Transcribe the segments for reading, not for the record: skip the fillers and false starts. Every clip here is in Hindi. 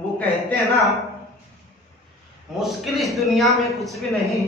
वो कहते हैं ना, मुश्किल इस दुनिया में कुछ भी नहीं,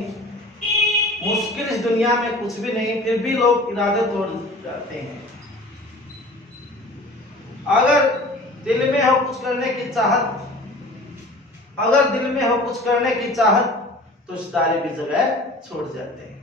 मुश्किल इस दुनिया में कुछ भी नहीं, फिर भी लोग इरादे तोड़ जाते हैं। अगर दिल में हो कुछ करने की चाहत, अगर दिल में हो कुछ करने की चाहत, तो सितारे भी जगह छोड़ जाते हैं।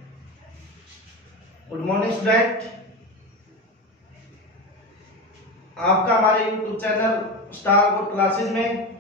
गुड मॉर्निंग स्टूडेंट, आपका हमारे YouTube channel star board classes में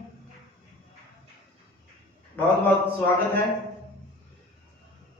बहुत बहुत स्वागत है।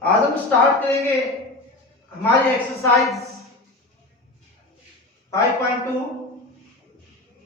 आज हम स्टार्ट करेंगे हमारी एक्सरसाइज 5.2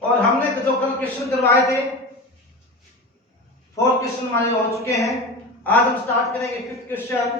और हमने जो कल क्वेश्चन करवाए थे 4 क्वेश्चन हमारे हो चुके हैं। आज हम स्टार्ट करेंगे 5th क्वेश्चन।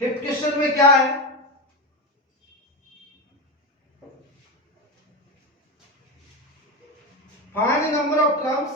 5th क्वेश्चन में क्या है, find the number of terms,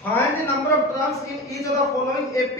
find the number of terms in each of the following AP।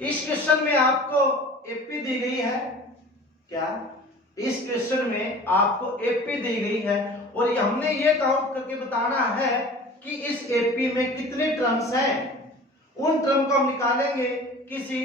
इस क्वेश्चन में आपको AP दी गई है। क्या इस क्वेश्चन में आपको AP दी गई है और हमने ये काउंट करके बताना है कि इस AP में कितने टर्म्स हैं। उन टर्म को हम निकालेंगे किसी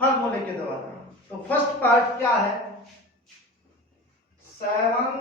फार्मूले के द्वारा। तो फर्स्ट पार्ट क्या है, 7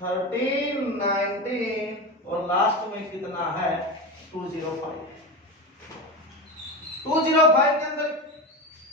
13 19 और लास्ट में कितना है 205। 205 के अंदर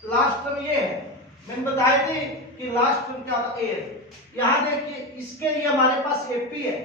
लास्ट टर्म ये है, मैंने बताई थी कि लास्ट टर्म क्या था, ए। यहां देखिए इसके लिए हमारे पास एपी है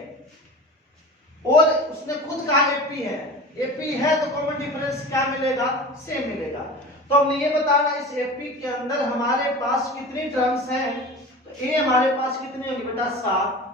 और उसने खुद कहा एपी है। एपी है तो कॉमन डिफरेंस क्या मिलेगा, सेम मिलेगा। तो हमने ये बताना इस एपी के अंदर हमारे पास कितनी टर्म्स हैं। तो ए हमारे पास कितनी होगी बेटा 7,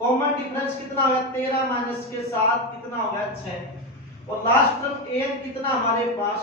कॉमन डिफरेंस कितना होगा 13 माइनस के 7 कितना होगा 6 और लास्ट टर्म एन कितना हमारे पास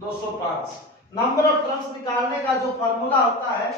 205। नंबर ऑफ टर्म्स निकालने का जो फार्मूला होता है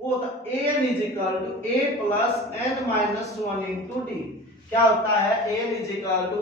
वो होता है n is equal to a plus n minus 1 into d. क्या होता है, n is equal to a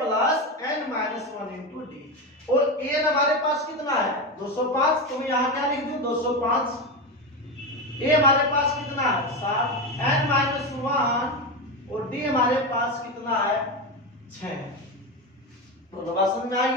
plus n minus 1 into d. और n हमारे पास कितना है 205, तो मैं यहाँ क्या लिख दूं 205। a हमारे पास कितना है 7, n माइनस 1 और d हमारे पास कितना है 6। तो दबा समझ में आई,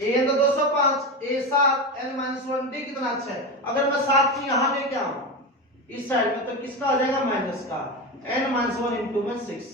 a तो 205, a 7, n माइनस 1, d कितना 6। अगर मैं 7 को यहाँ लेके आऊं इस साइड में तो किसका आ जाएगा माइनस का, n माइनस 1 इंटू में 6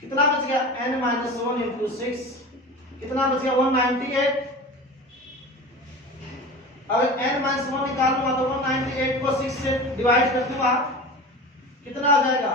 कितना बच गया, n माइनस 1 इंटू 6 कितना बच गया 198। अगर n माइनस 1 निकालूंगा तो 198 को 6 से डिवाइड कर दूंगा कितना आ जाएगा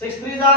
6 3 जा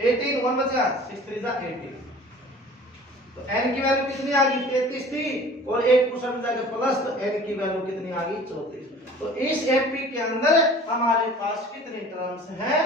18, 1 बच गया 6 3 जा 18। तो n की वैल्यू कितनी आ गई 33 थी और एक क्वेश्चन में जाके प्लस, तो n की वैल्यू कितनी आ गई 34। तो इस एपी के अंदर हमारे पास कितने टर्म्स हैं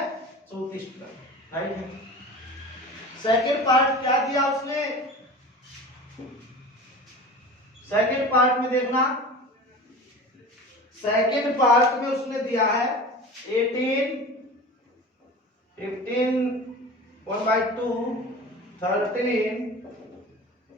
34 टर्म, राइट है। सेकंड पार्ट क्या दिया उसने, सेकंड पार्ट में देखना, सेकंड पार्ट में उसने दिया है 18 15 1/2 13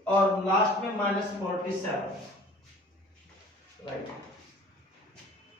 और लास्ट में -47, राइट।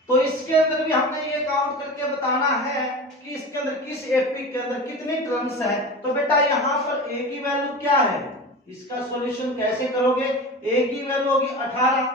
तो इसके अंदर भी हमने ये काउंट करके बताना है कि इसके अंदर किस एपी के अंदर कितने टर्म्स है। तो बेटा यहाँ पर a की वैल्यू क्या है, इसका सॉल्यूशन कैसे करोगे, a की वैल्यू होगी 18,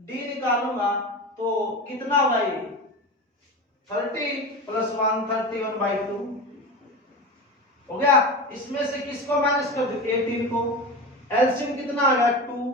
d निकालूंगा तो कितना होगा ये 30 प्लस 1 31/2 हो गया। इसमें से किसको माइनस कर दो 18 को, एलसीएम कितना आ गया 2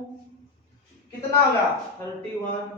कितना होगा 31,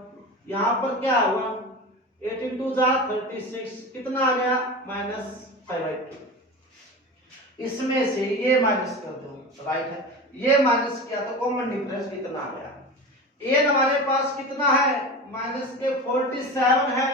यहां पर क्या हुआ 18 2 जा 36 कितना आ गया -5/2। इसमें से ये माइनस कर दो, राइट है। ये माइनस किया तो कॉमन डिफरेंस कितना आ गया, n हमारे पास कितना है -47 है।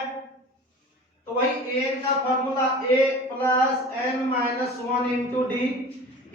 तो वही n का formula a plus n minus 1 into D.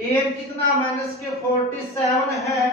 n कितना -47 है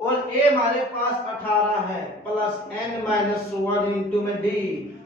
और a हमारे पास 18 है प्लस n माइनस 1 इंटू में d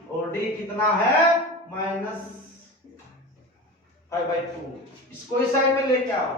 और d कितना है -5/2। इसको इस साइड में लेके आओ,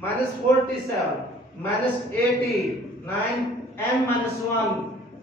-47 -80 9 n -1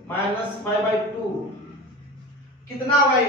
-5/2 कितना भाई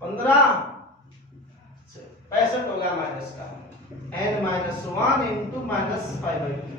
15 65 होगा माइनस का n माइनस 1 इंटू माइनस 5/2।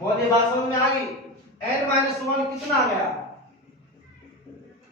बोलिए बात समझ में आ गई। n माइनस 1 कितना आ गया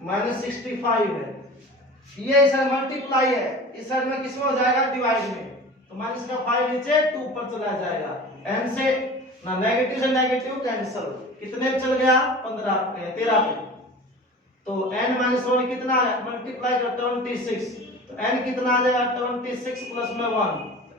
माइनस 65 है। ये इस मल्टीप्लाई है, इस साइड में किसमें हो जाएगा डिवाइड में, तो माइनस का 5 नीचे 2 ऊपर चला जाएगा। n से ना नेगेटिव से नेगेटिव कैंसिल, कितने पे चल गया 13 पे। तो n माइनस 1 कितना है मल्टीप्लाई करो 26, तो n कितना आ जाएगा 26 प्लस में 1,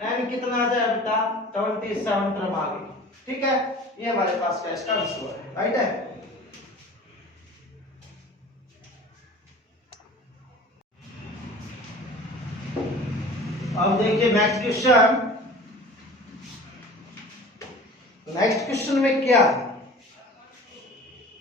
n कितना आ जाएगा बेटा 27 टर्म आ गई। ठीक है, ये हमारे पास का इसका आंसर है। राइट है। अब देखिए नेक्स्ट क्वेश्चन। नेक्स्ट क्वेश्चन में क्या है,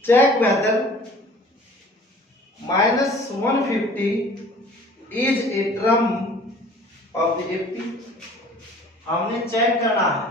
check whether minus 150 is a term of the AP. हमने चेक करना है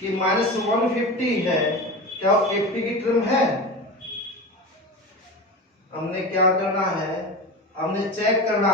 कि माइनस 150 है क्या एपी की टर्म है। हमने क्या करना है, हमने चेक करना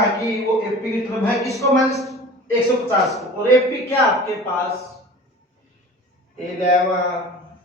है कि वो एपी की टर्म है किसको माइनस 150 को, और एपी क्या आपके पास 11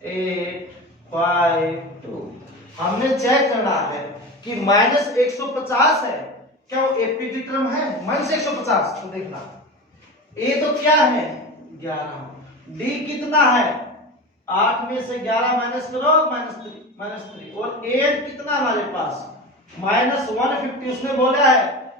8 5 2। हमने चेक करना है कि माइनस 150 है क्या वो एपी की टर्म है माइनस 150। तो देखना ए तो क्या है 11, डी कितना है 8 में से 11 माइनस करो माइनस 3 और ए कितना हमारे पास माइनस 150। उसने बोला है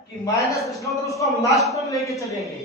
कि माइनस, इसका मतलब उसको हम लास्ट टर्म लेके चलेंगे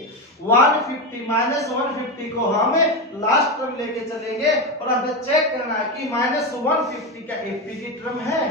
150 माइनस 150 को हम लास्ट टर्म लेके चलेंगे और अब चेक करना है कि माइनस 150 का एपी की टर्म है।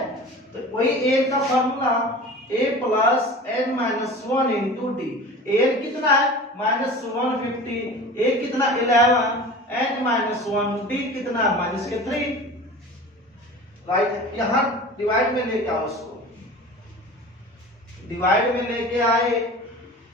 तो वही ए का formula a plus n minus 1 into d. A कितना है माइनस 150, a कितना 11, n माइनस 1, डी कितना माइनस के 3। राइट, यहां डिवाइड में लेके आओ, उसको डिवाइड में लेके आए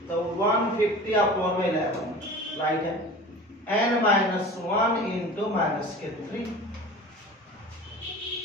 तो 150 अपॉन में 11। राइट है, n माइनस 1 इंटू माइनस के 3।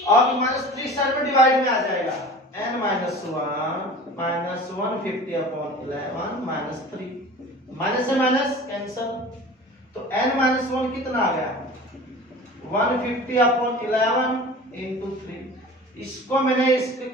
अब माइनस 3 साइड में डिवाइड में आ जाएगा n minus 1 minus 150 upon 11 minus 3, minus से माइनस कैंसल। तो n माइनस 1 कितना आ गया 150 अपॉन 11 इंटू 3। इसको मैंने इसके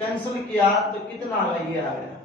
कैंसिल किया तो कितना आ गया, ये आ गया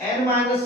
n माइनस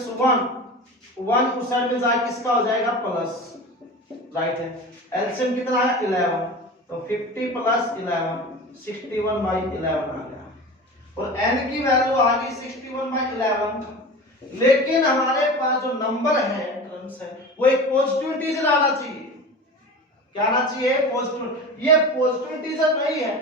1 उस साइड में जाके किसका हो जाएगा प्लस। राइट है, एलसीएम कितना है 11, तो 50 प्लस 11 61/11 आ गया और n की वैल्यू आ गई 61/11। लेकिन हमारे पास जो नंबर है टर्म्स है वो एक पॉजिटिव इंटीजर आना चाहिए। क्या आना चाहिए पॉजिटिव। ये पॉजिटिव इंटीजर नहीं है,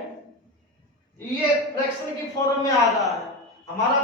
ये फ्रैक्शन की फॉर्म में आ रहा है, हमारा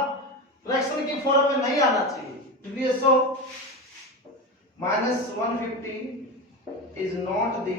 फ्रैक्शन की फॉर्म में नहीं आना चाहिए। इसलिए so minus 150 is not the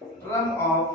term of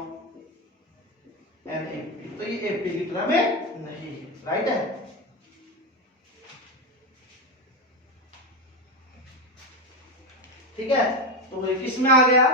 an AP. तो ये एपी की टर्म नहीं है। राइट है, ठीक है। तो ये किस में आ गया,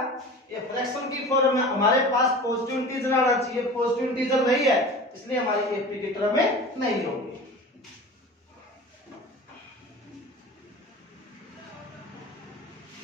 ये फ्रैक्शन की फॉर्म में हमारे पास पॉजिटिव इंटीजर आना चाहिए, पॉजिटिव इंटीजर नहीं है इसलिए हमारी एपी की टर्म में नहीं होगी।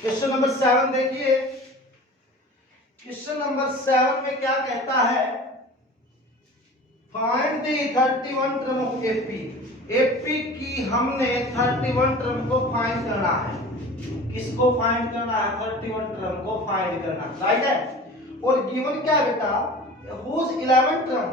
क्वेश्चन नंबर 7 देखिए। क्वेश्चन नंबर 7 में क्या कहता है, find the 31 term of AP. AP की हमने 31 टर्म को फाइंड करना है। किसको फाइंड करना है 31 टर्म को फाइंड करना। राइट है, और गिवन क्या है बेटा हुज 11 टर्म,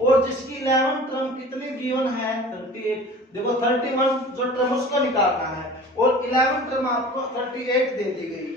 और जिसकी 11 टर्म कितनी गिवन है 38। देखो 31 जो टर्म उसको निकालना है और 11 टर्म आपको 38 दे दी गई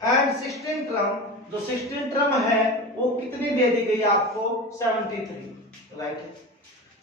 एंड 16 टर्म, जो 16 टर्म है वो कितनी दे दी गई आपको 73। राइट है,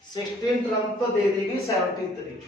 16 टर्म तो दे दी गई 73,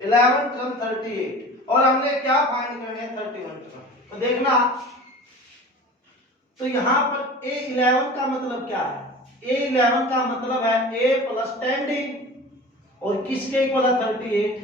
11 टर्म 38 और हमने क्या फाइंड करने हैं 31 टर्म। तो देखना, तो यहां पर A11 का मतलब क्या है, A11 का मतलब है A प्लस 10D और किसके इक्वल है 38,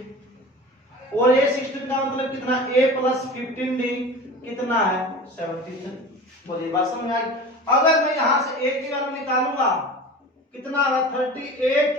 और A16 का मतलब कितना A प्लस 15D कितना है 73। बोलिए बात समझ आई। अगर मैं यहां से a की वैल्यू निकालूंगा कितना आएगा 38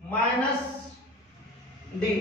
माइनस डी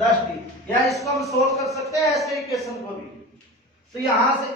10d, या इसको हम सोल्व कर सकते हैं ऐसे इक्वेशन को भी। तो यहां से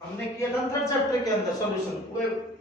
हमने किया था थर्ड चैप्टर के अंदर सॉल्यूशन,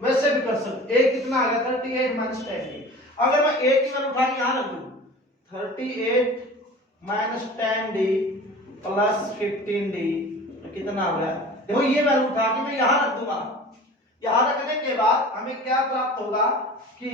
वैसे भी कर सकते। a कितना आ गया 38 माइनस 10d। अगर मैं a की वैल्यू उठा के यहां रख दूं 38 माइनस 10d प्लस 15d तो कितना आ गया, देखो ये वैल्यू उठा के मैं यहां रख दूंगा। यहां रखने के बाद हमें क्या प्राप्त होगा कि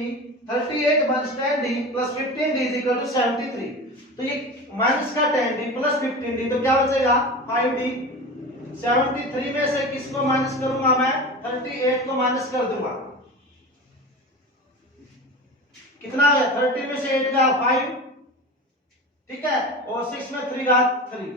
38 minus 10d plus 15d is equal to 73। तो ये माइनस का 10d प्लस 15d तो क्या बचेगा 5d। 73 में से किसको माइनस करूंगा मैं 38 को माइनस कर दूंगा, कितना आ गया 30 में से 8 गया 5, ठीक है, और 6 में 3 गया 3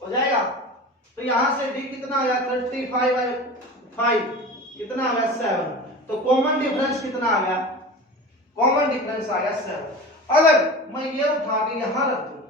हो जाएगा। तो यहां से d कितना आ गया 35 कितना आ गया 7। तो कॉमन डिफरेंस कितना आ गया, कॉमन डिफरेंस आ गया 7। अगर मैं ये उठा के यहां रख दूं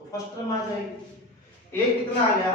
तो फर्स्ट टर्म आ जाएगी। a कितना आ गया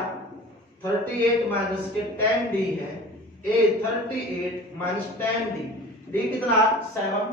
38 माइनस के 10d है, a 38 माइनस 10d, d कितना 7।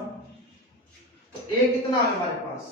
तो a कितना है हमारे पास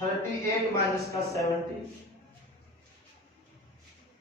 38 माइनस का 70,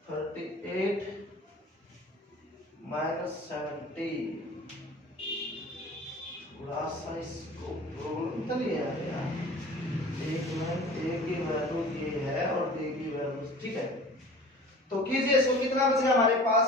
38 माइनस 70। थोड़ा सा इसको प्रॉब्लम तो नहीं है यार, एक में a की वैल्यू ये है और d की वैल्यू, ठीक है। तो कीजिए इसको, कितना बचेगा हमारे पास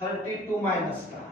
32 माइनस का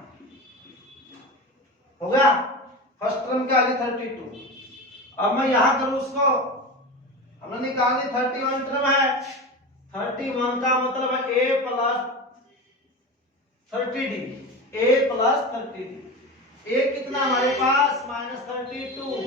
हो गया, फर्स्ट टर्म क्या आ गई 32। अब मैं यहां करूं उसको, हमने निकाली 31 टर्म है, 31 का मतलब है a plus 30d, a plus 30d। a कितना हमारे पास माइनस 32,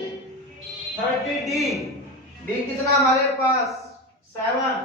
30d, d कितना हमारे पास 7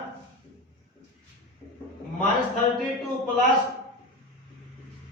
माइनस 32 प्लस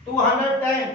210,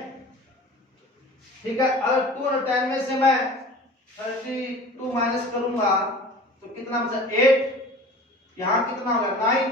ठीक है। अगर 210 में से मैं 32 माइनस करूंगा तो कितना बचा 8, यहां कितना होगा 9,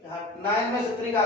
यहां 9 में से 3 का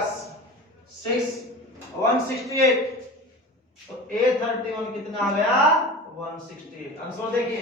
6 168। तो A31 कितना आ गया 168। आंसर देखिए,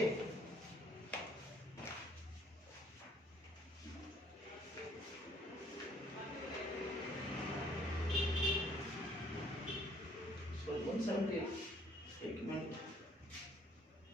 एक मिनट,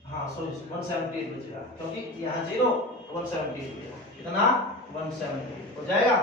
हाँ सॉरी 178 बचेगा, क्योंकि यहाँ 0 178 बचेगा, कितना 178 हो जाएगा,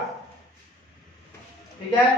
ठीक है।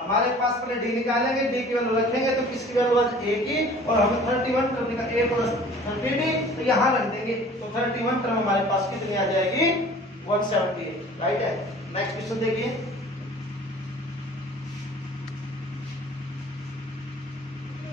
हमारे पास पहले d निकालेंगे, d की वैल्यू रखेंगे तो किसकी वैल्यू आ a की, और हमें 31 टर्म निकाल a प्लस 30d तो यहां रख देंगे, तो 31 टर्म हमारे पास कितनी आ जाएगी 178, राइट है। नेक्स्ट क्वेश्चन देखिए,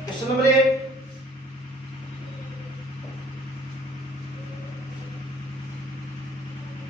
क्वेश्चन नंबर 8।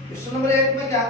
क्वेश्चन नंबर 8 में क्या,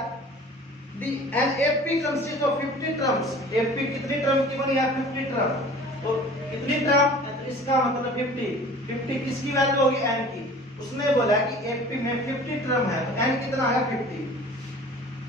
an AP consists of 50 terms, AP कितनी टर्म की बनी है 50 टर्म, तो कितनी टर्म, तो इसका मतलब 50 किसकी वैल्यू होगी n की। उसने बोला कि AP में 50 टर्म है तो n कितना आएगा 50,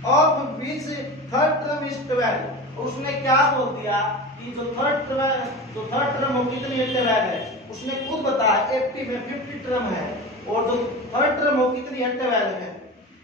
of which third term is 12। और उसने क्या बोल दिया कि जो थर्ड टर्म हो कितनी है 12 है, उसने खुद बताया AP में 50 टर्म है और जो थर्ड टर्म हो कितनी है 12 है।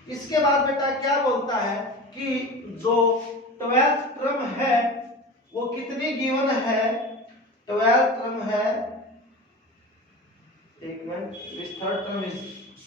इसके बाद बेटा क्या बोलता है कि जो 12th टर्म है वो कितनी गिवन है, 12th टर्म है, एक minute, this third term is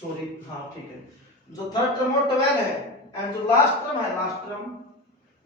sorry, हाँ ठीक है, जो थर्ड टर्म वो 12 है एंड जो लास्ट टर्म है, लास्ट टर्म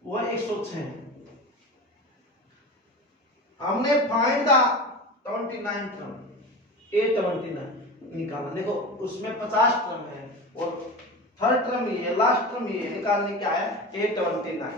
वो 106। हमने फाइंड द 29 टर्म, A29 निकाला, देखो उसमें 50 टर्म है और थर्ड टर्म ये है, लास्ट टर्म ये है, निकालने क्या है A29।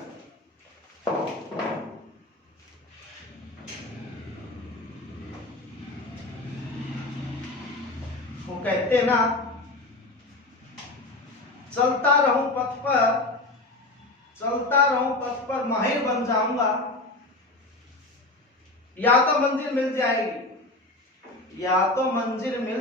वो कहते हैं ना, चलता रहूं पथ पर माहिर बन जाऊंगा, या तो मंजिल मिल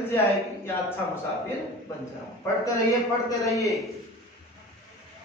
जाएगी या अच्छा मुसाफिर बन जाऊं। पढ़ते रहिए,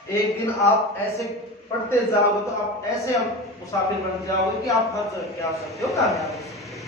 एक दिन आप ऐसे पढ़ते जाओगे तो आप ऐसे हम मुसाफिर बन जाओगे कि आप हर जगह क्या सकते हो, कामयाब हो सकते हो।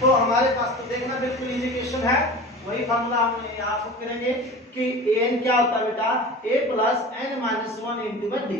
तो हमारे पास तो देखना बिल्कुल इजी क्वेश्चन है, वही फॉर्मूला हम यहाँ पर करेंगे कि an क्या होता है बेटा, a plus n minus 1 into में d,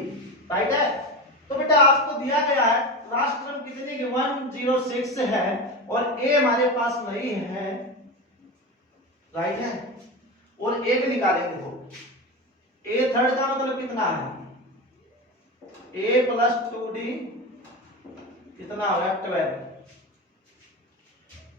राइट है। तो बेटा आपको दिया गया है लास्ट टर्म कितनी की 106 है और a हमारे पास नहीं है, राइट है, और एक निकालेंगे वो a थर्ड का मतलब कितना है, a प्लस 2d कितना होगा 12,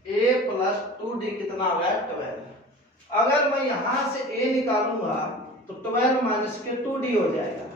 a प्लस 2d कितना होगा 12। अगर मैं यहां से a निकालूंगा तो 12 माइनस के 2d हो जाएगा,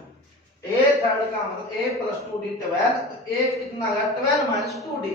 a थर्ड का मतलब a प्लस 2d 12, तो a कितना होगा 12 माइनस 2d,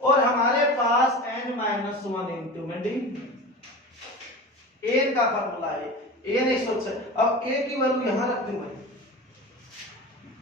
और हमारे पास n माइनस 1 इंटू में d, n का फॉर्मूला है n 106। अब a की वैल्यू यहां रख दूं मैं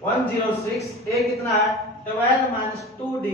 106, a कितना है 12 minus 2d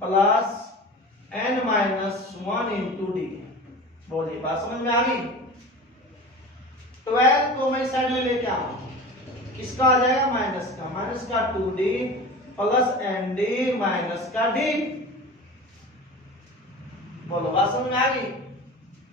plus n minus 1 into D. बोलिए बात समझ में आ गई। 12 को मैं साइड में लेके आऊं, किसका आ जाएगा माइनस का 2d प्लस nd माइनस का d। बोलो बात समझ में आ गई,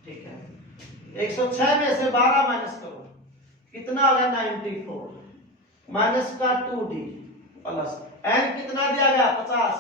ठीक है। 106 में से 12 माइनस करो, कितना हो गया 94 माइनस का 2d प्लस n कितना दिया गया 50,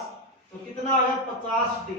तो कितना हो गया 50d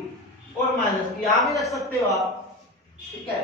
और माइनस की यहां भी रख सकते हो आप, ठीक है।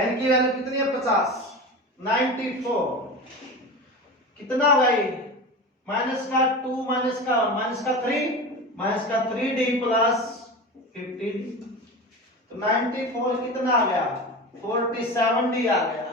n की वैल्यू कितनी है 50, 94 कितना होगा ये माइनस का 2 माइनस का 3d प्लस 15, तो 94 कितना आ गया 47d आ गया।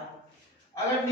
अगर d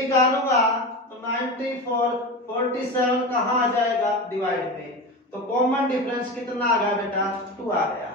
निकालूंगा तो 94 47 कहां आ जाएगा डिवाइड में, तो कॉमन डिफरेंस कितना आ गया बेटा 2 आ गया,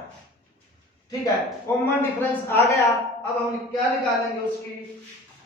ठीक है। कॉमन डिफरेंस आ गया, अब हम क्या निकालेंगे उसकी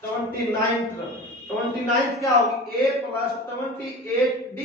29th क्या होगी a plus 28d,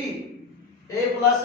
a plus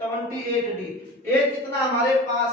28d। a कितना हमारे पास,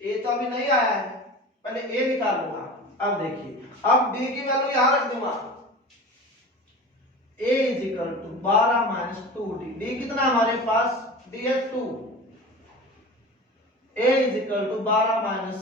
a तो अभी नहीं आया है, पहले a निकालूंगा। अब देखिए अब d की वैल्यू यहां रख दूंगा, a is equal to 12 minus 2d, d कितना हमारे पास d है 2, a is equal to 12 minus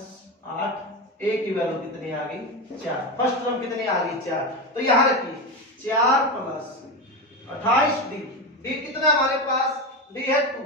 8, a की वैल्यू कितनी आ गई 4, फर्स्ट टर्म कितनी आ गई 4, तो यहां रखिए 4 प्लस 28d, d कितना हमारे पास d है 2,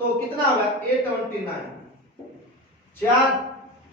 तो कितना होगा 829, 4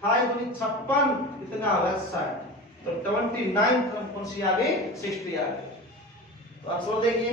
5 दूनी 56 कितना होगा 60, तो 29 टर्म कौन सी आ गई 60 आ गई। तो आप सोच देखिए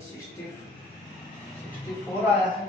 सिक्सटी 64 आया है,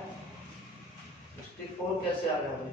64 कैसे आ गया भाई,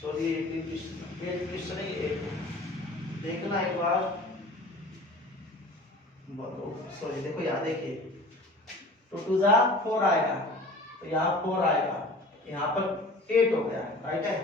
सॉरी 18 नहीं, एक देखना एक बार, सॉरी देखो यहाँ देखिए 2 2 जा 4 आएगा, तो यहाँ 4 आएगा, यहाँ पर 8 हो गया, राइट है।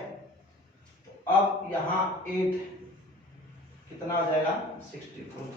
तो अब यहाँ 8 कितना आ जाएगा 64,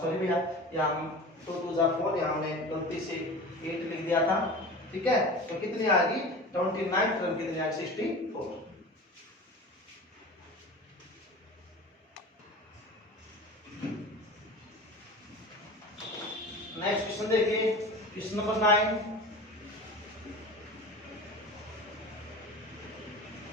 सॉरी भैया यहाँ 2 2 जा 4, यहाँ हमने गलती से 8 लिख दिया था, ठीक है। तो कितनी आ गई 29 टर्म कितनी आ गई 64। नेक्स्ट क्वेश्चन देखिए, क्वेश्चन नंबर 9।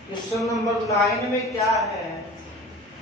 क्वेश्चन नंबर 9 में क्या है,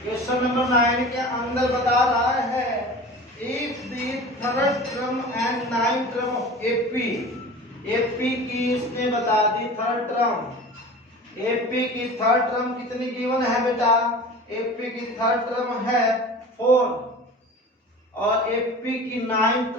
क्वेश्चन नंबर 9 के अंदर बता रहा है if the third term and ninth term of AP की इसने बता दी थर्ड टर्म, AP की थर्ड टर्म कितनी गिवन है बेटा, AP की थर्ड टर्म है 4 और AP की नाइन्थ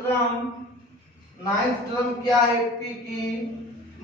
टर्म क्या है AP की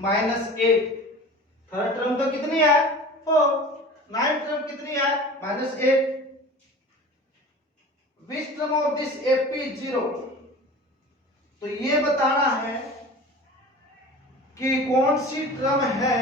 -8, थर्ड टर्म तो कितनी है 4, नाइन्थ टर्म कितनी है -8, which term of this AP is 0, तो ये बताना है कि कौन सी टर्म है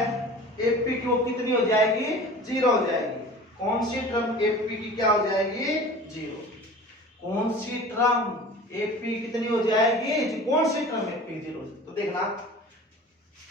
AP की वो कितनी हो जाएगी 0 हो जाएगी, कौन सी टर्म AP की क्या हो जाएगी 0, कौन सी टर्म एपी कितनी हो जाएगी, कौन सी टर्म एपी 0। तो देखना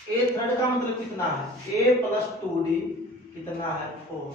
ए थर्ड का मतलब कितना है, ए प्लस 2d कितना है 4,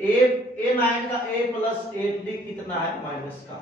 ए 9 का a प्लस 8d कितना है माइनस का।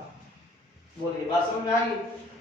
बोलिए बात समझ में आ गई।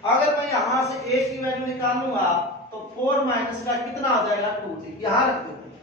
अगर मैं यहां से a की वैल्यू निकालूंगा तो 4 माइनस का कितना आ जाएगा 2d, यहां रख देते हैं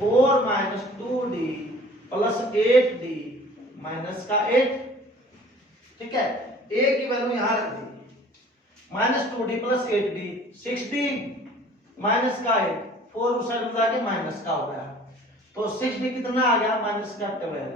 4 minus 2d plus 8d minus का 8, ठीक है। a की वैल्यू यहां रख दी, minus 2d plus 8d 6d minus का 8, 4 उस साइड में जाके माइनस का हो गया, तो 6d कितना आ गया माइनस का 12,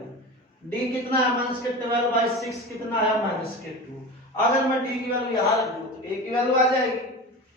d कितना है माइनस के 12 बाई 6 कितना है माइनस के 2। अगर मैं d की वैल्यू यहां रख दूं तो a की वैल्यू आ जाएगी,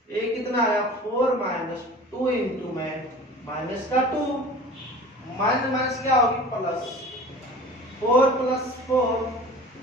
a कितना आया 4 माइनस 2 इंटू में माइनस का 2, माइनस माइनस क्या होगी प्लस, 4 प्लस 4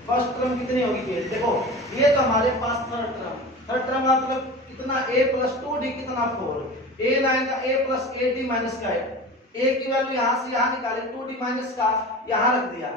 फर्स्ट टर्म कितनी होगी 8। देखो ये तो हमारे पास थर्ड टर्म का मतलब कितना a प्लस 2d कितना 4, a 9 का a प्लस 8d माइनस का 8, a की वैल्यू यहां से यहां निकाले 2d माइनस का यहां रख दिया,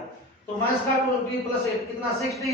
तो माइनस का 2d प्लस 8 कितना 6d,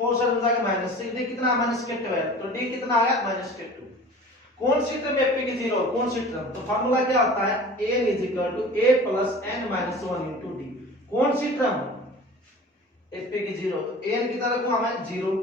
4 से जाके माइनस 6d कितना माइनस के 12, तो d कितना आ गया माइनस के 2। कौन सी टर्म एपी की 0, कौन सी टर्म, तो फार्मूला क्या होता है n a plus n minus 1 into d। कौन सी टर्म एपी की 0, तो n कितना रखूं हमें 0,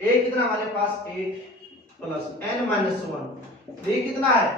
a कितना हमारे पास 8 प्लस n माइनस 1, d कितना है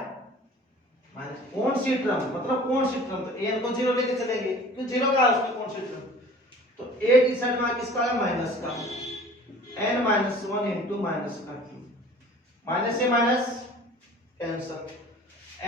माइनस, कौन सी टर्म मतलब कौन सी टर्म, तो n को 0 लेके चलेंगे क्योंकि 0 का है उसमें कौन सी टर्म, तो 8 इस साइड में किसका है माइनस का, n माइनस 1 इंटू माइनस का 2, माइनस से माइनस कैंसल,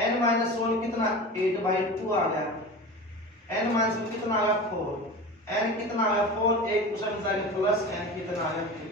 n माइनस 1 कितना 8 बाई 2 आ गया, n माइनस 1 कितना आ गया 4, n कितना आ गया 4, एक क्वेश्चन जाके प्लस n कितना आ गया 2,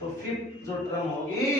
तो फिफ्थ जो टर्म होगी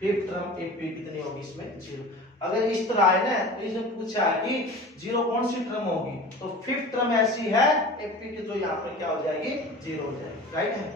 फिफ्थ टर्म एपी कितनी होगी इसमें 0। अगर इस तरह है ना तो इसने पूछा है कि 0 कौन सी टर्म होगी, तो फिफ्थ टर्म ऐसी है एपी की जो यहाँ पर क्या हो जाएगी 0 हो जाएगी, राइट है।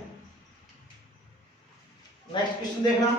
नेक्स्ट क्वेश्चन देखना,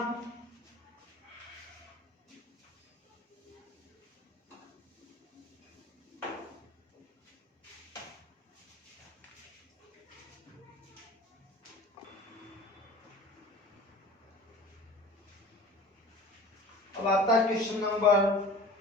अब आता है क्वेश्चन नंबर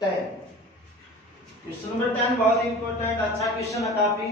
10। क्वेश्चन नंबर 10 बहुत इंपॉर्टेंट अच्छा क्वेश्चन है काफी।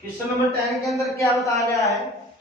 क्वेश्चन नंबर 10 के अंदर क्या बताया गया है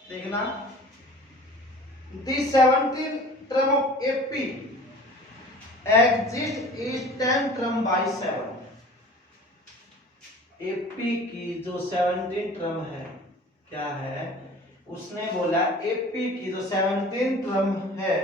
देखना, the 17th term of AP exists is 10 term by 7। AP की जो 17 टर्म है क्या है, उसने बोला AP की जो 17 टर्म है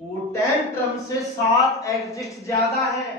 वो 10 टर्म से 7 एग्जिस्ट ज्यादा है,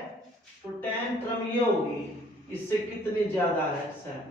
तो 10 टर्म ये होगी इससे कितनी ज्यादा है 7,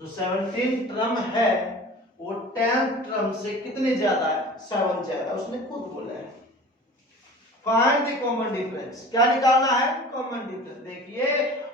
जो 17 टर्म है वो 10 टर्म से कितनी ज्यादा है 7 ज्यादा, उसने खुद बोला है। फाइंड द कॉमन डिफरेंस, क्या निकालना है कॉमन डिफरेंस। देखिए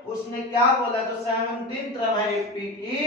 उसने क्या बोला, जो 17 टर्म है एपी की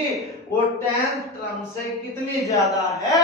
वो 10 टर्म से कितनी ज्यादा है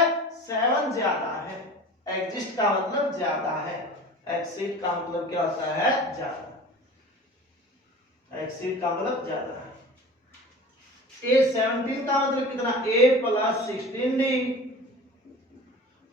7 ज्यादा है। एग्जिस्ट का मतलब ज्यादा है, एक्सीड का मतलब क्या होता है ज्यादा, एक्सीड का मतलब ज्यादा है। ए 17 का मतलब कितना a प्लस 16d,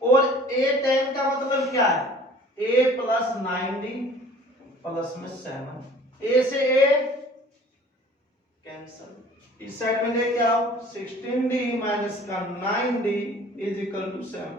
और a 10 का मतलब क्या है a प्लस 9d प्लस में 7, a से a कैंसल, इस साइड में लेके आओ 16d माइनस का 9d is equal to 7,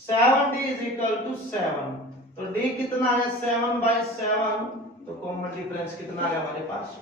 7d is equal to 7, तो d कितना है 7 बाई 7, तो कॉमन डिफरेंस कितना है हमारे पास,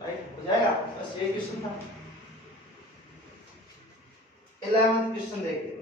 राइट हो जाएगा। बस ये क्वेश्चन था। 11th क्वेश्चन देखिए,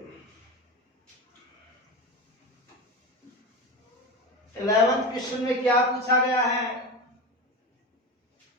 11th क्वेश्चन में क्या पूछा गया है,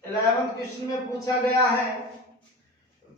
11th क्वेश्चन में पूछा गया है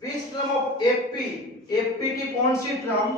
which term of AP, AP की कौन सी टर्म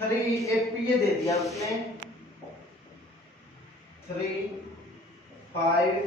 3 एपी ये दे दिया उसने 3 5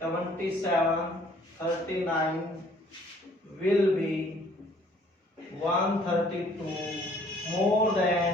27 39 will be 132 more than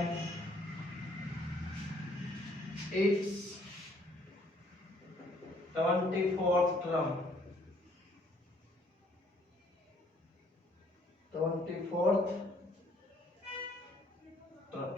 its 24th term, 24th term.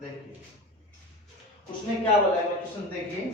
देखिए उसने क्या बोला है, क्वेश्चन देखिए,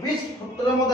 which term of the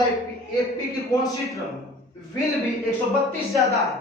AP की कौन सी टर्म विल बी 132 ज्यादा है,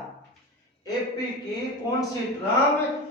एपी की कौन सी टर्म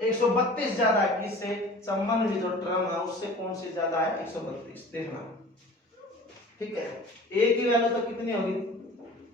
132 ज्यादा है, किससे, संबंध में जो टर्म है उससे कौन सी ज्यादा है, 132। देखना ठीक है। ए की वैल्यू तो कितनी होगी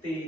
3,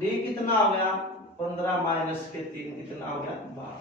डी कितना हो गया 15 माइनस के 3 कितना हो गया 12।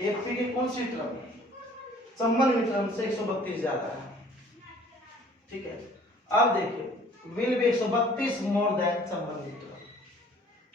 एपी की कौन सी टर्म संबंध में टर्म से 132 ज्यादा है, ठीक है। अब देखिए विल बी 132 मोर देन संबंध में टर्म,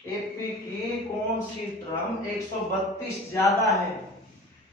एपी की कौन सी टर्म 132 ज्यादा है,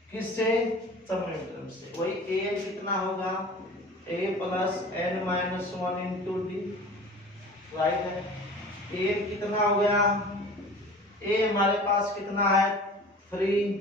किससे, संबंध में टर्म से। वही ए कितना होगा a plus n minus 1 into D, right है। a कितना हो गया, a हमारे पास कितना है 3,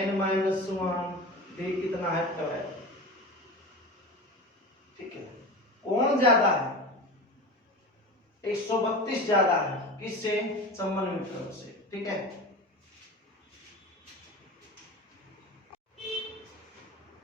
n माइनस 1, d कितना है 12, ठीक है। कौन ज्यादा है, 132 ज्यादा है, किससे, संबंध में टर्म से, ठीक है।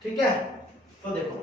ठीक है, तो देखो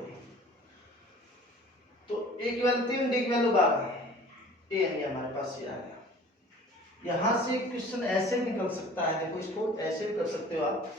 तो a की वैल्यू 3, d की वैल्यू 12, a यानी हमारे पास ये आ गया। यहां से क्वेश्चन ऐसे निकल सकता है, देखो इसको ऐसे भी कर सकते हो आप,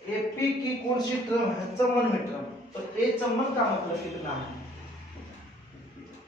एपी की कौन सी टर्म है, संबंध में टर्म, तो a संबंध का मतलब कितना है,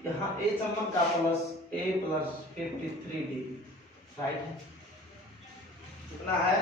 यहाँ a संबंध का plus a plus 53d, right है, कितना है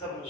संबंध,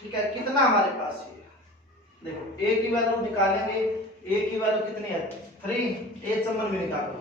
ठीक है। कितना हमारे पास ये, देखो a की वैल्यू निकालेंगे, a की वैल्यू कितनी है 3, a संबंध में निकालो,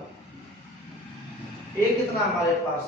a कितना हमारे पास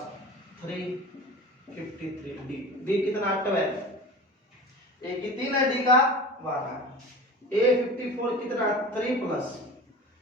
3, 53d, d कितना 12, a की 3 है, d का 12, a 54 कितना 3 प्लस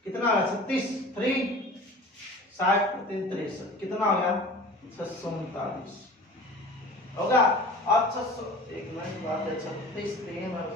कितना 36, 3 60 3 63 कितना हो गया 639 होगा। अब 600 एक मिनट बात है 36 3 और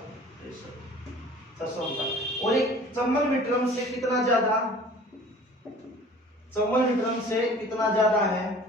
639, और एक संबंध में टर्म से कितना ज्यादा, संबंध में टर्म से कितना ज्यादा है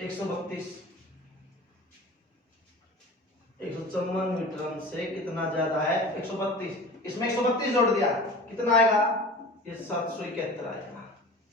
132, संबंध में टर्म से कितना ज्यादा है 132, इसमें 132 जोड़ दिया कितना आएगा, ये 771 आएगा,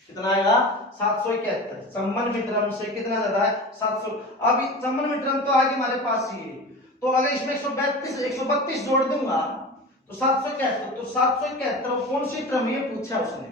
कितना आएगा 771, संबंध में टर्म से कितना ज्यादा है 700। अब संबंध में टर्म तो आगे हमारे पास ये, तो अगर इसमें 132 जोड़ दूंगा तो 771, तो 771 कौन सी टर्म ये पूछा उसने,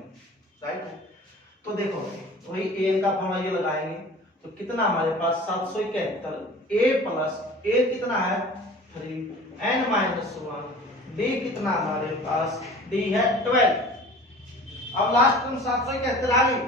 राइट है। तो देखो वही a का फॉर्मूला ये लगाएंगे, तो कितना हमारे पास 771, a प्लस a कितना है 3, n माइनस 1, d कितना हमारे पास d है 12। अब लास्ट टर्म 771 आ गई,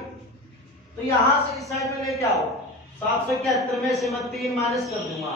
तो यहां से इस साइड में लेके आओ, 771 में से मैं 3 माइनस कर दूंगा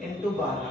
इंटू 12,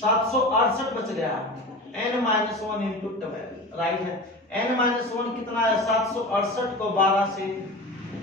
768 बच गया, n माइनस 1 इंटू 12, राइट है। n माइनस 1 कितना है 768 को 12 से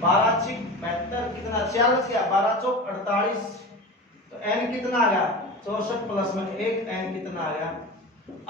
12 छिक 72 कितना 4 बच गया, 12 चौक 48, तो n कितना आ गया 64 प्लस में 1, n कितना आ गया।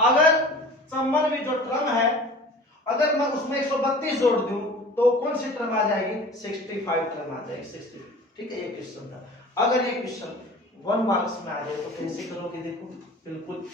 अगर संबंध में जो टर्म है अगर मैं उसमें 132 जोड़ दूं तो कौन सी टर्म आ जाएगी 65 टर्म आ जाएगी 60, ठीक है। ये क्वेश्चन था, अगर ये क्वेश्चन 1 मार्क्स में आ जाए तो कैसे करोगे, देखो बिल्कुल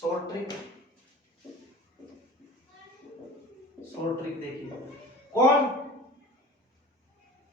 शॉर्ट ट्रिक देखिए, कौन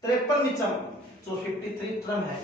53 टर्म जो 53 टर्म है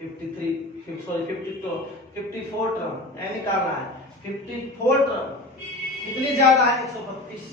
54 टर्म ए निकालना है, 54 टर्म कितनी ज्यादा है 132,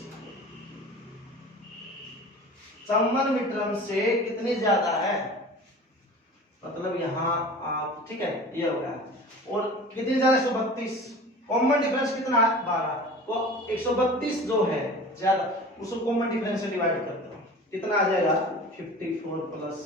संबंध में टर्म से कितनी ज्यादा है, मतलब यहाँ आप ठीक है ये हो गया, और कितनी ज्यादा 132, कॉमन डिफरेंस कितना है 12, तो 132 जो है ज्यादा उसको कॉमन डिफरेंस से डिवाइड कर दो, कितना आ जाएगा 54 प्लस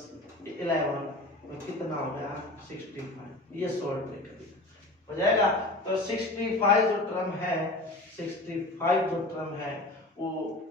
11 तो कितना हो गया 65, ये सॉल्व हो जाएगा। तो 65 जो टर्म है 65 जो टर्म है वो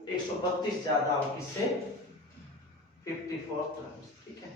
132 ज्यादा हो किससे 54 टर्म, ठीक है।